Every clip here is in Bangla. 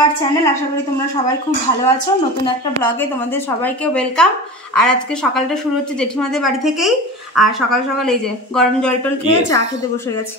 Our channel. আশা করি তোমরা সবাই খুব ভালো আছো। নতুন একটা ব্লগে তোমাদের সবাইকে ওয়েলকাম। আর আজকে সকালটা শুরু হচ্ছে জেঠিমাদের বাড়ি থেকেই। আর সকাল সকাল এই যে গরম জল টল খেয়ে চা খেতে বসে গেছে।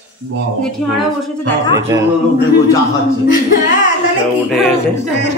জেঠিমারাও বসেছে, দেখা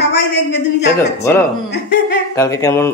সবাই দেখবে। তুমি চা বলো কালকে কেমন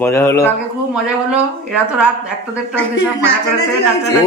মজা হলো? কালকে খুব মজা হলো। এরা তো রাত 1-1:30 অবধি সব মজা করেছে।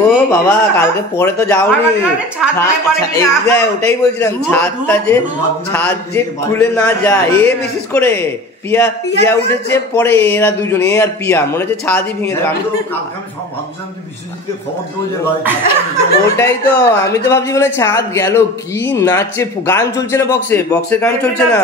ও বাবা, কালকে পরে তো যাওনি। ওটাই বলছিলাম, ছাদ যে খুলে না যায়। এ বিশেষ করে পিয়া উঠেছে পরে, এরা দুজন, এ আর পিয়া, মনে হচ্ছে ছাদই ভেঙে দেবে। ওটাই তো, আমি তো ভাবছি মানে ছাদ গেল। কি নাচছে, গান চলছে না, বক্সে গান চলছে না,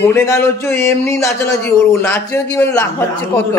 ফোনে গান হচ্ছে, এমনি নাচানাচি। ওর নাচছে কি মানে লাফাচ্ছে কত।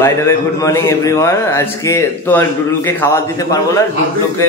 By the way, good morning everyone. আজকে তো আর ডুডুলকে খাবার দিতে পারবো না। ডুডুলকে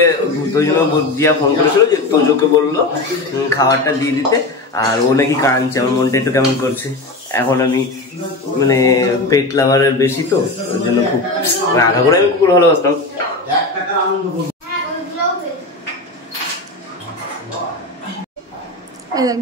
জিয়া ফোন করেছিল যে তোজোকে বললো খাবারটা দিয়ে দিতে, আর ও নাকি কাঁদছে। আমার মনটা একটু কেমন করছে। এখন আমি মানে পেট লাভারের বেশি, তো ওর জন্য খুব আঘা করে আমি কুকুর ভালোবাসতাম।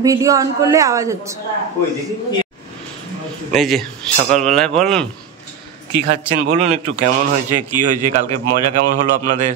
ভিডিও অন করলে আওয়াজ হচ্ছে। এই যে সকালবেলায় বলুন কি খাচ্ছেন, বলুন একটু কেমন হয়েছে, কি হয়েছে, কালকে মজা কেমন হলো আপনাদের?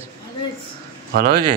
ভালো হয়েছে,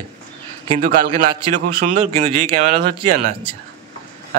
কিন্তু কালকে নাচছিল খুব সুন্দর, কিন্তু যেই ক্যামেরা ধরছি আর নাচছে,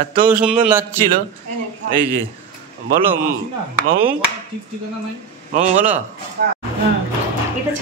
এত সুন্দর নাচছিল। এই যে বলো মামু, মামু বলো।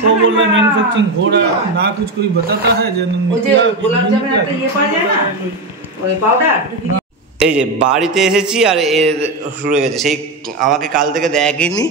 वो बोल रहे मैन्युफैक्चरिंग हो रहा है ना, कुछ कोई बताता है जो गुलाब जामुन একটা ইয়ে পাওয়া যায় না, ওই পাউডার। এই যে বাড়িতে এসেছি আর এর শুরু হয়ে গেছে। সেই আমাকে কাল থেকে দেখেনি,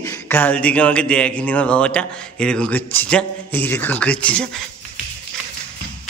আমার বাবাটা এরকম করছি না, এইরকম করছি না,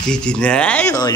দিদি নাই বল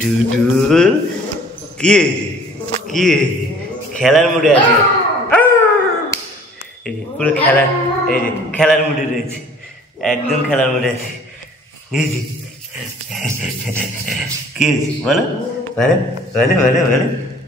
ডুডুল কি খেলার মুডে আছে, পুরো খেলার মুডে রয়েছে, একদম খেলার মুডে আছে। কি বলো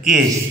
কি হয়েছে?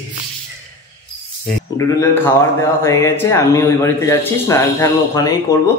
ডুডুলের খাবার দেওয়া হয়ে গেছে। আমি ওই বাড়িতে যাচ্ছি, স্নান টান ওখানেই করবো,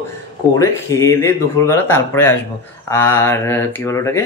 করে খেয়ে দিয়ে দুপুরবেলা তারপরে আসবো। আর কি বলো ওটাকে,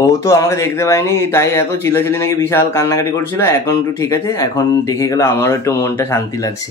ও তো আমাকে দেখতে পায়নি, তাই এত চিল্লাচিল্লি নাকি বিশাল কান্নাকাটি করছিল। এখন একটু ঠিক আছে, এখন দেখে গেলে আমারও একটু মনটা শান্তি লাগছে।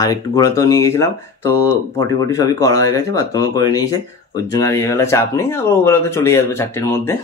আর একটু ঘোরাতেও নিয়ে গেছিলাম, তো ফটি সবই করা হয়ে গেছে, বাথরুমও করে নিয়েছে, ওর জন্য আর এবেলা চাপ নেই। আবার ওবেলা তো চলে আসবো 4টের মধ্যে।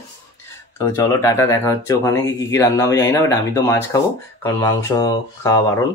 তো চলো টাটা, দেখা হচ্ছে ওখানে। কি রান্না হবে জানি না, বাট আমি তো মাছ খাবো, কারণ মাংস খাওয়া বারণ।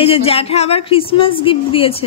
এই যে জ্যাঠা আবার ক্রিসমাস গিফট দিয়েছে।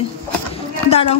দাঁড়াও,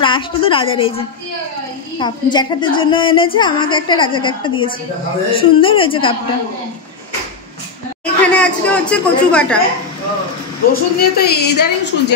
ব্রাশটা তো রাজার, এই যে কাপ জ্যাঠাদের জন্য এনেছে, আমাকে একটা, রাজাকে একটা দিয়েছে। সুন্দর হয়েছে কাপটা। এখানে আজকে হচ্ছে কচু বাটা। ওষুধ নিয়ে তো ইদানিং শুনছি।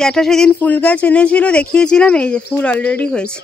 জ্যাঠা সেদিন ফুল গাছ এনেছিল, দেখিয়েছিলাম, এই যে ফুল অলরেডি হয়েছে।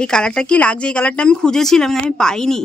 এই কালারটা কি লাগছে, এই কালারটা আমি খুঁজেছিলাম, আমি পাইনি।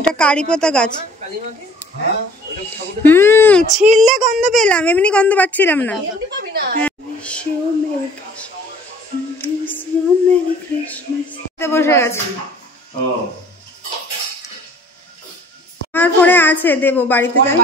এটা কারি পাতা গাছ। ছিললে গন্ধ পেলাম, এমনি গন্ধ পাচ্ছিলাম না। বসে গেছে, আমার ফোনে আছে, দেবো বাড়িতে যাই,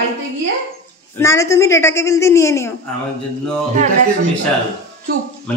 নাহলে তুমি ডেটা কেবিল দিয়ে নিয়ে নিও। আমার জন্য স্পেশাল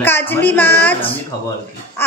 কাজলি মাছ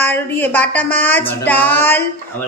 আর ইয়ে বাটা মাছ, ডাল,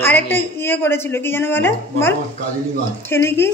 আর একটা ইয়ে করেছিল, কি যেন বলে, বল খেলি কি,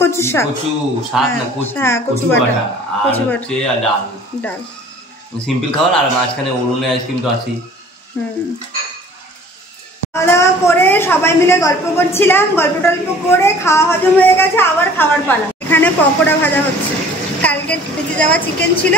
কচু শাক, হ্যাঁ কচু বাটা, ডাল, সিম্পল খাবার। আর মাঝখানে অরুণে আইসক্রিম তো আছেই। খাওয়া দাওয়া করে সবাই মিলে গল্প করছিলাম, গল্প টল্প করে খাওয়া হজম হয়ে গেছে, আবার খাবার পালা। এখানে পকোড়া ভাজা হচ্ছে, কালকে ভেজে যাওয়া চিকেন ছিল,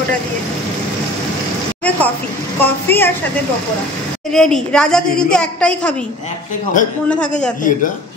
ওটা দিয়ে কফি আর সাথে পকোড়া রেডি। রাজা তুই কিন্তু একটাই খাবি, মনে থাকে যাতে।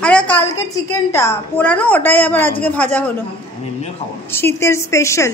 আরে কালকের চিকেনটা পোড়ানো, ওটাই আবার আজকে ভাজা হলো, শীতের স্পেশাল।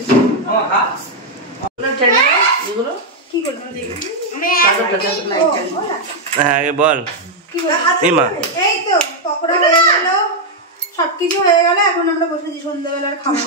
কি করবি হ্যাঁ বল। এই তো পকোড়া হয়ে গেল, সবকিছু হয়ে গেল, এখন আমরা বসেছি সন্ধ্যাবেলার খাবার।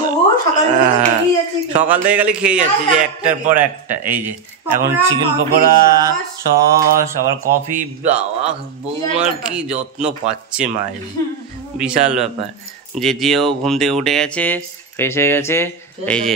সকাল থেকে খালি খেয়ে যাচ্ছি যে একটার পর একটা। এই যে এখন চিকেন পকোড়া, সস, আবার কফি। বাবা বৌমার কি যত্ন পাচ্ছে মায়ের, বিশাল ব্যাপার। যেটিও ঘুম থেকে উঠে গেছে, ফ্রেশ হয়ে গেছে। এই যে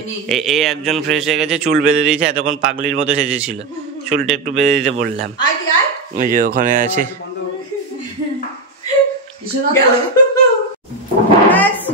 এই একজন ফ্রেশ হয়ে গেছে, চুল বেঁধে দিয়েছে, এতক্ষণ পাগলির মতো সেজেছিল, চুলটা একটু বেঁধে দিতে বললাম। ওই যে ওখানে আছে।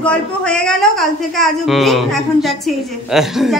গল্প হয়ে গেল কাল থেকে আজ অবধি, এখন যাচ্ছি এই যে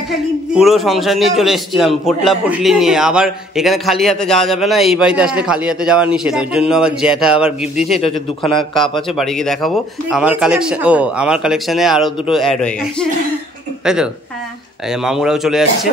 একটা গিফট দিয়ে পুরো সংসার নিয়ে চলে এসেছিলাম, পোটলা পোটলি নিয়ে। আবার এখানে খালি হাতে যাওয়া যাবে না, এই বাড়িতে আসলে খালি হাতে যাওয়া নিষেধ। ওর জন্য আবার জ্যাঠা আবার গিফট দিয়েছে। এটা হচ্ছে 2খানা কাপ আছে, বাড়ি গিয়ে দেখাবো। আমার কালেকশন, আমার কালেকশনে আরো 2টো অ্যাড হয়ে গেছে, তাই তো? মামুরাও চলে যাচ্ছে।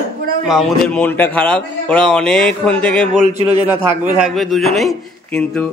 মামুদের মনটা খারাপ, ওরা অনেকক্ষণ থেকে বলছিল যে না থাকবে থাকবে দুজনেই, কিন্তু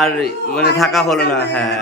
আর মানে থাকা হলো না। হ্যাঁ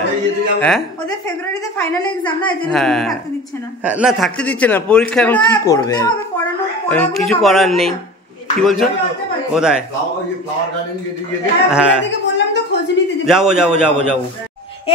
হ্যাঁ, ওদের ফেব্রুয়ারিতে ফাইনাল এক্সাম না, এজন্য থাকতে দিচ্ছে না। না থাকতে দিচ্ছে না, পরীক্ষা এখন কি করবে, কিছু করার নেই। কি বলছো? কোথায়? হ্যাঁ যাবো যাবো যাবো যাবো।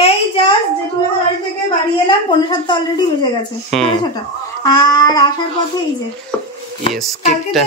এই জাস্ট জেঠুমাদের বাড়ি থেকে বাড়ি এলাম, 5:45 অলরেডি বেজে গেছে, 5:45। আর আসার পথে এই যে কেকটা,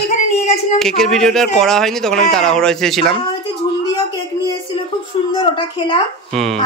কেকের ভিডিওটা আর করা হয়নি, তখন আমি তাড়াহুড়োতে ছিলাম। ঝুমদিও কেক নিয়ে এসেছিল, খুব সুন্দর, ওটা খেলাম।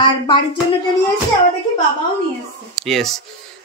আর বাড়ির জন্য এটা নিয়ে এসেছি, আবার দেখি বাবাও নিয়ে এসেছে।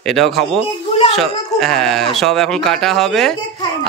এটাও খাবো সব। হ্যাঁ সব এখন কাটা হবে।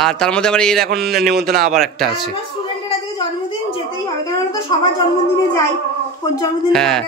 আর তার মধ্যে আবার এর এখন নিমন্ত্রণ আবার একটা আছে। স্টুডেন্টের আজকে জন্মদিন, যেতেই হবে, কারণ তো সবার জন্মদিনে যাই। হ্যাঁ,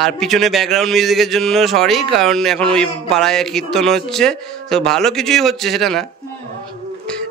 আর পিছনে ব্যাকগ্রাউন্ড মিউজিকের জন্য সরি, কারণ এখন ওই পাড়ায় কীর্তন হচ্ছে, তো ভালো কিছুই হচ্ছে সেটা না।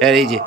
আর এই যে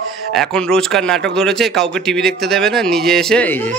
এখন রোজকার নাটক ধরেছে, কাউকে টিভি দেখতে দেবে না, নিজে এসে এই যে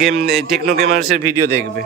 গেম টেকনো গেমার্সের ভিডিও দেখবে।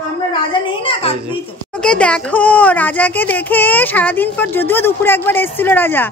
ওকে দেখো, রাজাকে দেখে সারাদিন পর, যদিও দুপুরে একবার এসেছিল রাজা,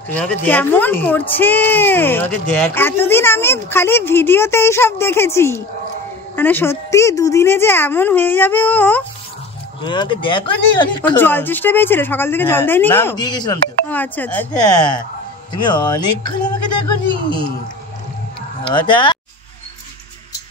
কেমন করছে। এতদিন আমি খালি ভিডিওতে এইসব দেখেছি, মানে সত্যি দুদিনে যে এমন হয়ে যাবে। ও জল চেষ্টা পেয়েছিল, সকাল থেকে জল দেয়নি। ও আচ্ছা আচ্ছা, তুমি অনেকক্ষণ আমাকে দেখোনি।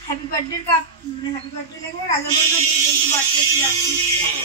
হ্যাপি বার্থডে কাপ, মানে হ্যাপি বার্থডে লেখা, রাজা বললো যে বার্থডে কি যাচ্ছি,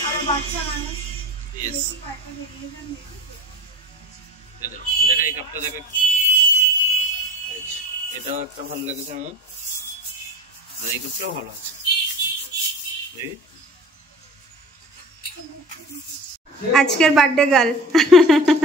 আর বাচ্চা মানুষ। দেখা এই কাপটা দেখা, এটাও একটা ভালো লেগেছে আমার, আর এই কাপটাও ভালো আছে। আজকের বার্থডে গার্ল।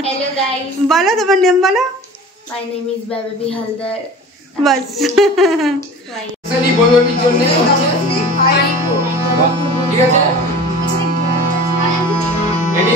হ্যালো গাইস, বলো তোমার নেম বলো। My name is Baby Haldar. বাস এই বইয়ের জন্য হচ্ছে ঠিক আছে রেডি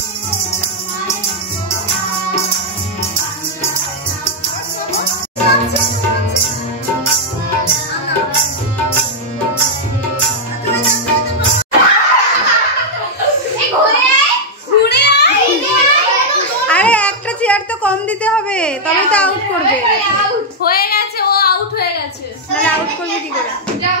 কম দিতে হবে, তবে তো আউট করবে। আউট হয়ে গেছে, ও আউট হয়ে গেছে, তাহলে আউট করবে কি করে? যাও।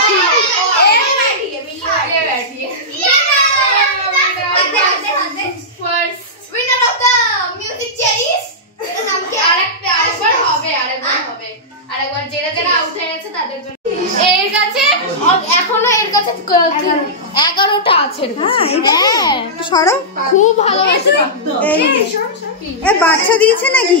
বাচ্চা দিয়েছে নাকি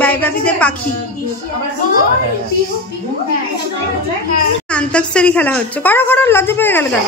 বাইবাবিদের পাখি? আন্তাক্ষরী খেলা হচ্ছে, করো করো, লজ্জা পেয়ে গেল কেন?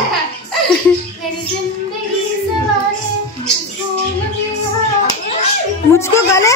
मुझको गले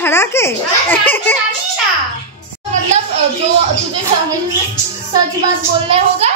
हरा के मतलब जो तुझे हमेशा सच बात बोलना होगा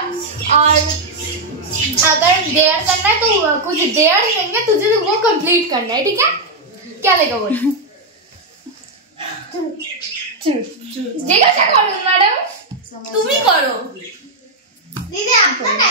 और अगर डेयर करना है तो कुछ डेयर देंगे तुझे तो वो कंप्लीट करना है, ठीक है? क्या लेगा बोल? जिज्ञासा करो मैडम, तुम ही करो दीदी आपका ना।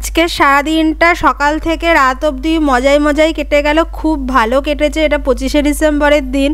আজকে সারাদিনটা সকাল থেকে রাত অবধি মজায় মজায় কেটে গেল, খুব ভালো কেটেছে। এটা 25শে ডিসেম্বরের দিন।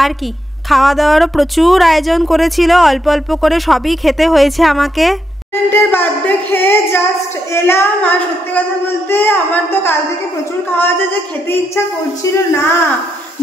আর কি খাওয়া দাওয়ারও প্রচুর আয়োজন করেছিল, অল্প অল্প করে সবই খেতে হয়েছে আমাকে। ফ্রেন্ডের বার্থডে খেয়ে জাস্ট এলাম। আর সত্যি কথা বলতে আমার তো কাল থেকে প্রচুর খাওয়া আছে, যে খেতে ইচ্ছা করছিল না,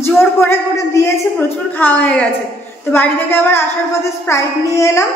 জোর করে করে দিয়েছে, প্রচুর খাওয়া হয়ে গেছে। তো বাড়ি থেকে আবার আসার পথে স্প্রাইট নিয়ে এলাম,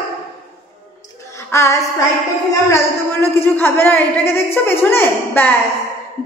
আর স্প্রাইটটা খেলাম। রাজা তো বললো কিছু খাবে না, এটাকে দেখছো পেছনে, ব্যাস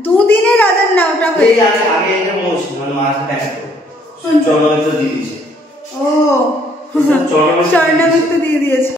দুদিনে রাজার নেওয়াটা হয়ে গেছে। ও স্বর্ণমিত্র দিয়ে দিয়েছে।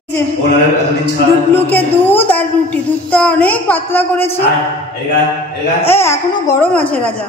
ডুডলুকে দুধ আর রুটি, দুধটা অনেক পাতলা করেছে। এখনো গরম আছে রাজা,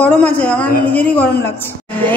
গরম আছে, আমার নিজেরই গরম লাগছে।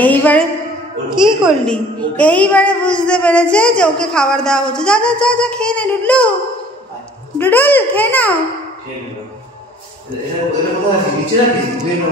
এইবারে কি করলি? এইবারে বুঝতে পেরেছে যে ওকে খাবার দেওয়া হচ্ছে। যা যা যা যা খেয়ে নে ডুডলু, ডুডল খেয়ে নাও।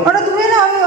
ওটা ধুয়ে নাও, আমি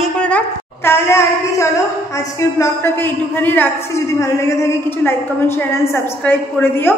ইয়ে করে রাখ। তাহলে আর কি, চলো আজকের ব্লগটাকে একটুখানি রাখছি। যদি ভালো লেগে থাকে কিছু like comment share and subscribe করে দিও।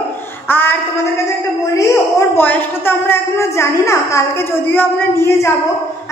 আর তোমাদের কাছে একটা বলি, ওর বয়সটা তো আমরা এখনো জানি না। কালকে যদিও আমরা নিয়ে যাব,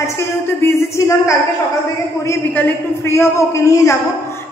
আজকে যেহেতু বিজি ছিলাম, কালকে সকাল থেকে পড়িয়ে বিকালে একটু ফ্রি হবো, ওকে নিয়ে যাব।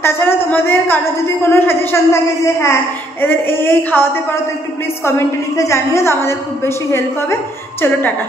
তাছাড়া তোমাদের কারো যদি কোনো সাজেশন থাকে যে হ্যাঁ এদের এই খাওয়াতে পারো, তো একটু প্লিজ কমেন্টে লিখে জানিও, তো আমাদের খুব বেশি হেল্প হবে। চলো টাটা।